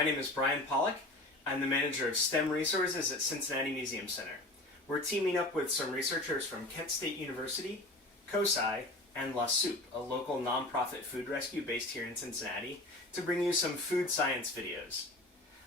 My name is Brian Pollock. I'm the manager of STEM Resources at Cincinnati Museum Center. We're teaming up with some researchers from Kent State University, COSI, and La Soup, a local nonprofit food rescue based here in Cincinnati, to bring you some food science videos.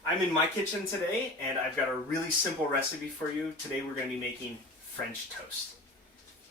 I'm in my kitchen today, and I've got a really simple recipe for you. Today we're going to be making French toast.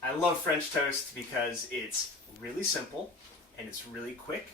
I love French toast because it's really simple and it's really quick.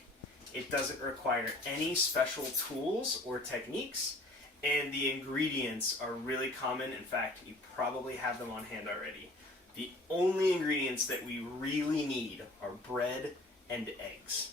It doesn't require any special tools or techniques, and the ingredients are really common. In fact, you probably have them on hand already. The only ingredients that we really need are bread and eggs.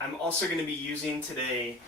I'm also going to be using today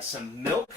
some milk,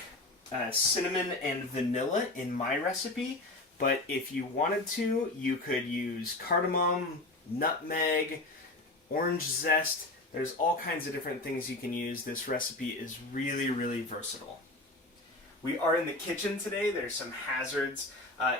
cinnamon, and vanilla in my recipe, but if you wanted to, you could use cardamom, nutmeg, orange zest. There's all kinds of different things you can use. This recipe is really, really versatile. We are in the kitchen today. There's some hazards.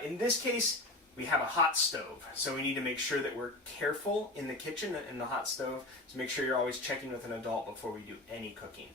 In this case, we have a hot stove, so we need to make sure that we're careful in the kitchen and the hot stove. So make sure you're always checking with an adult before we do any cooking.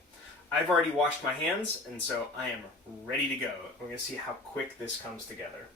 I've already washed my hands, and so I am ready to go. We're going to see how quick this comes together.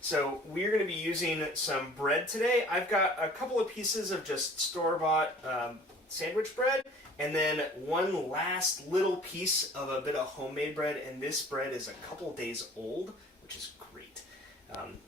So we're going to be using some bread today. I've got a couple of pieces of just store-bought sandwich bread, and then one last little piece of a bit of homemade bread, and this bread is a couple days old, which is great,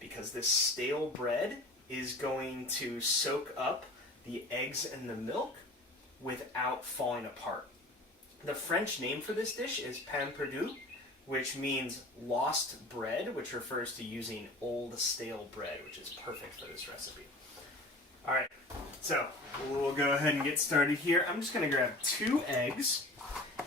because this stale bread is going to soak up the eggs and the milk without falling apart. The French name for this dish is pain perdu, which means lost bread, which refers to using old stale bread, which is perfect for this recipe. All right, so we'll go ahead and get started here. I'm just going to grab 2 eggs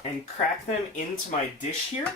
and crack them into my dish here.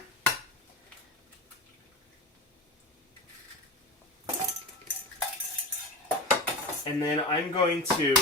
And then I'm going to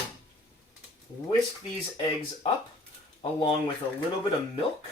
whisk these eggs up along with a little bit of milk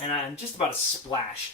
and just about a splash.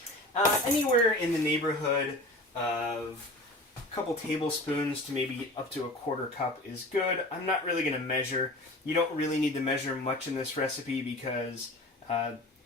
Anywhere in the neighborhood of a couple tablespoons to maybe up to a 1/4 cup is good. I'm not really going to measure. You don't really need to measure much in this recipe because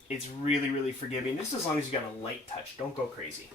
it's really, really forgiving, just as long as you got a light touch. Don't go crazy.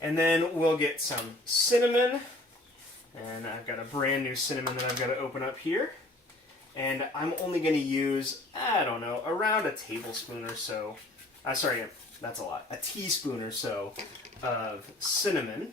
And then we'll get some cinnamon, and I've got a brand new cinnamon that I've got to open up here. And I'm only going to use, I don't know, around a tablespoon or so. Sorry, that's a lot. A teaspoon or so of cinnamon,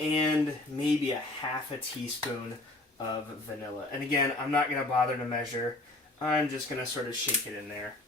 and maybe a 1/2 teaspoon of vanilla. And again, I'm not going to bother to measure. I'm just going to sort of shake it in there.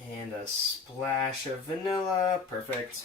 And a splash of vanilla. Perfect.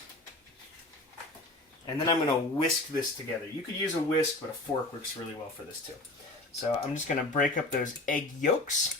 And then I'm going to whisk this together. You could use a whisk, but a fork works really well for this too. So I'm just going to break up those egg yolks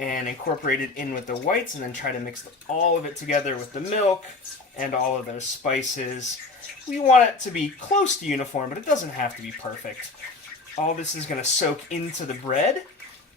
and incorporate it in with the whites, and then try to mix all of it together with the milk and all of those spices. We want it to be close to uniform, but it doesn't have to be perfect. All this is going to soak into the bread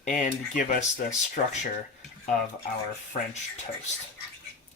and give us the structure of our French toast.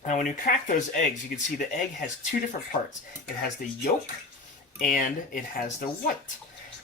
Now when you crack those eggs, you can see the egg has 2 different parts. It has the yolk and it has the white.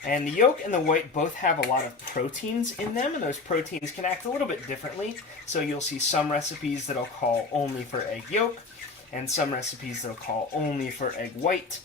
And the yolk and the white both have a lot of proteins in them, and those proteins can act a little bit differently. So you'll see some recipes that'll call only for egg yolk, and some recipes that'll call only for egg white,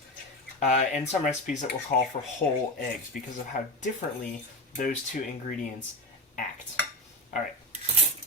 and some recipes that will call for whole eggs because of how differently those 2 ingredients act. All right,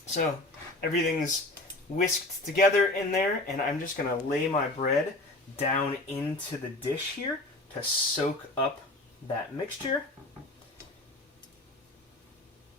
so everything's whisked together in there, and I'm just going to lay my bread down into the dish here to soak up that mixture.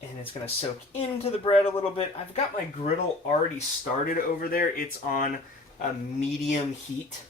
And it's going to soak into the bread a little bit. I've got my griddle already started over there. It's on a medium heat.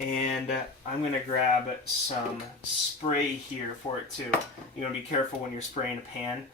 And I'm going to grab some spray here for it too. You want to be careful when you're spraying a pan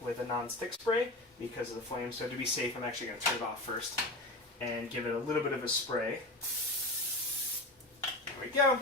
with a non-stick spray because of the flame. So to be safe, I'm actually going to turn it off first and give it a little bit of a spray. There we go.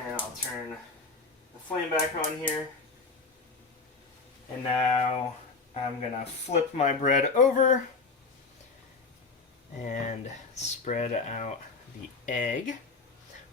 And I'll turn the flame back on here. And now I'm going to flip my bread over and spread out the egg.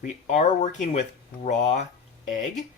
We are working with raw egg.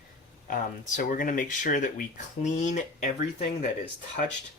So we're going to make sure that we clean everything that is touched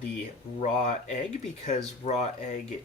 the raw egg, because raw egg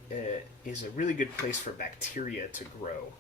is a really good place for bacteria to grow.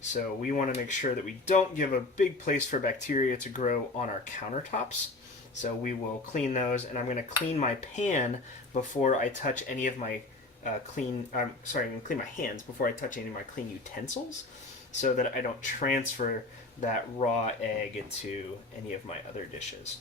So we want to make sure that we don't give a big place for bacteria to grow on our countertops. So we will clean those, and I'm going to clean my pan before I touch any of my I'm going to clean my hands before I touch any of my clean utensils, so that I don't transfer that raw egg to any of my other dishes.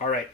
All right,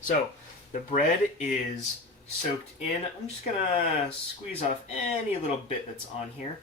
so the bread is soaked in. I'm just going to squeeze off any little bit that's on here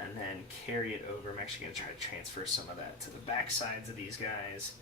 and then carry it over. I'm actually going to try to transfer some of that to the back sides of these guys.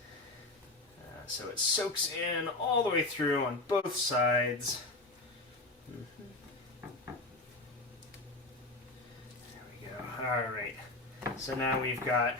So it soaks in all the way through on both sides. There we go. All right. So now we've got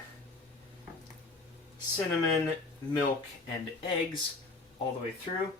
cinnamon, milk, and eggs all the way through.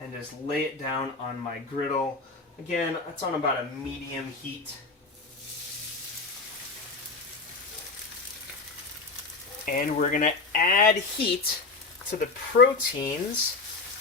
And just lay it down on my griddle. Again, it's on about a medium heat. And we're going to add heat to the proteins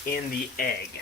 in the egg.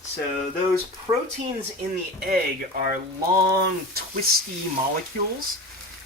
So those proteins in the egg are long, twisty molecules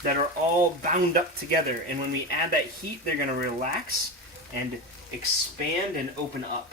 that are all bound up together. And when we add that heat, they're going to relax and expand and open up.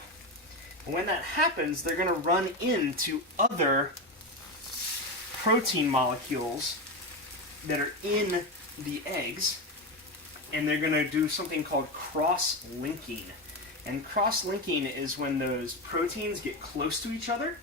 And when that happens, they're going to run into other protein molecules that are in the eggs, and they're going to do something called cross-linking. And cross-linking is when those proteins get close to each other,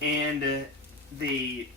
and they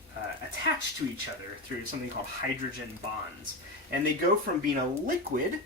attach to each other through something called hydrogen bonds. And they go from being a liquid,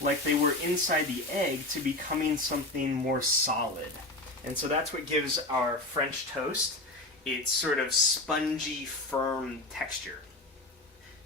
like they were inside the egg, to becoming something more solid. And so that's what gives our French toast its sort of spongy, firm texture.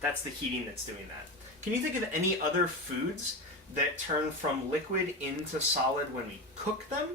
That's the heating that's doing that. Can you think of any other foods that turn from liquid into solid when we cook them?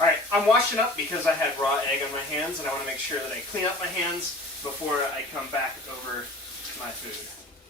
Alright, I'm washing up because I had raw egg on my hands, and I want to make sure that I clean up my hands before I come back over my food.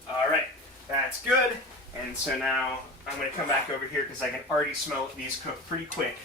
Alright, that's good. And so now I'm going to come back over here because I can already smell these cook pretty quick.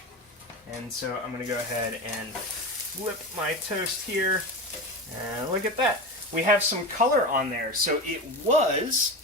And so I'm going to go ahead and flip my toast here. And look at that. We have some color on there. So it was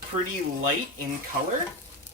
pretty light in color,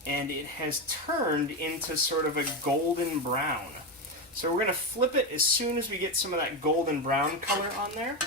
and it has turned into sort of a golden brown. So we're going to flip it as soon as we get some of that golden brown color on there.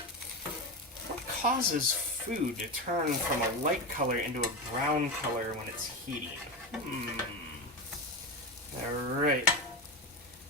What causes food to turn from a light color into a brown color when it's heating? Alright.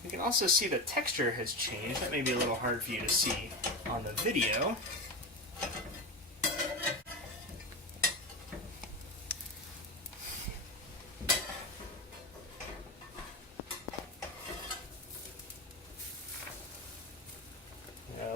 You can also see the texture has changed. That may be a little hard for you to see on the video.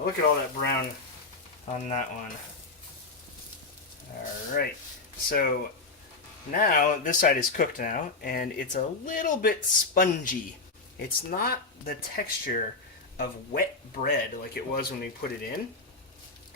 Look at all that brown on that one. Alright, so now this side is cooked now, and it's a little bit spongy. It's not the texture of wet bread like it was when we put it in.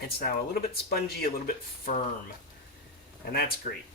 It's now a little bit spongy, a little bit firm, and that's great.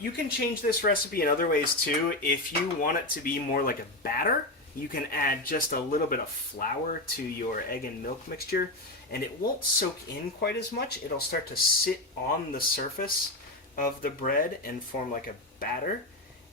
You can change this recipe in other ways too. If you want it to be more like a batter, you can add just a little bit of flour to your egg and milk mixture, and it won't soak in quite as much. It'll start to sit on the surface of the bread and form like a batter,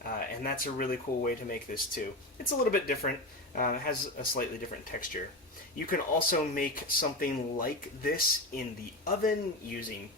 and that's a really cool way to make this too. It's a little bit different. It has a slightly different texture. You can also make something like this in the oven using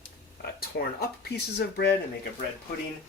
torn up pieces of bread and make a bread pudding.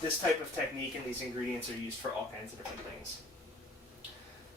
This type of technique and these ingredients are used for all kinds of different things.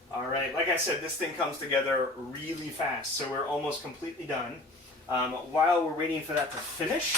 Alright, like I said, this thing comes together really fast, so we're almost completely done. While we're waiting for that to finish,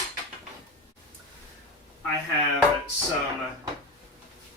I have some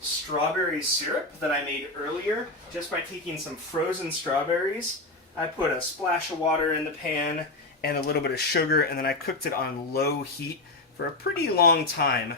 strawberry syrup that I made earlier just by taking some frozen strawberries. I put a splash of water in the pan and a little bit of sugar, and then I cooked it on low heat for a pretty long time.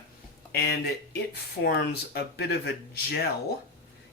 And it forms a bit of a gel,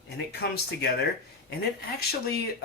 and it comes together. And it actually,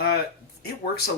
it works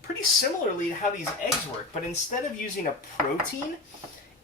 pretty similarly to how these eggs work. But instead of using a protein,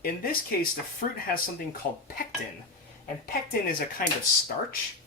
in this case, the fruit has something called pectin, and pectin is a kind of starch.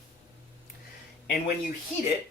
And when you heat it,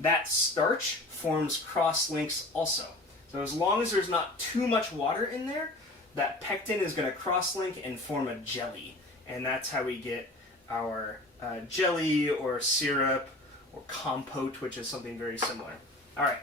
that starch forms cross-links also. So as long as there's not too much water in there, that pectin is going to cross-link and form a jelly. And that's how we get our jelly or syrup or compote, which is something very similar. All right.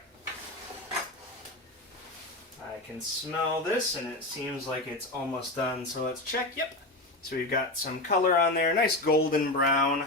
I can smell this, and it seems like it's almost done, so let's check. Yep. So we've got some color on there, nice golden brown.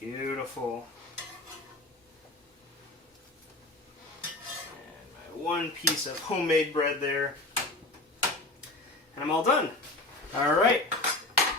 Beautiful. And my one piece of homemade bread there. And I'm all done. All right.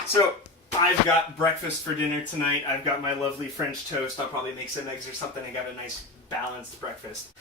So I've got breakfast for dinner tonight. I've got my lovely French toast. I'll probably make some eggs or something. I got a nice balanced breakfast.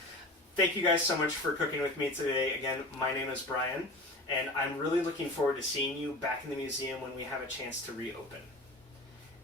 Thank you guys so much for cooking with me today. Again, my name is Brian, and I'm really looking forward to seeing you back in the museum when we have a chance to reopen.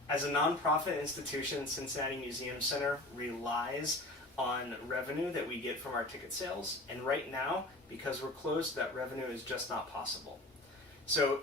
As a nonprofit institution, Cincinnati Museum Center relies on revenue that we get from our ticket sales, and right now, because we're closed, that revenue is just not possible. So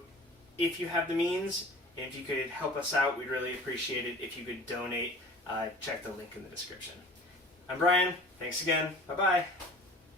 if you have the means, and if you could help us out, we'd really appreciate it. If you could donate, check the link in the description. I'm Brian. Thanks again. Bye-bye.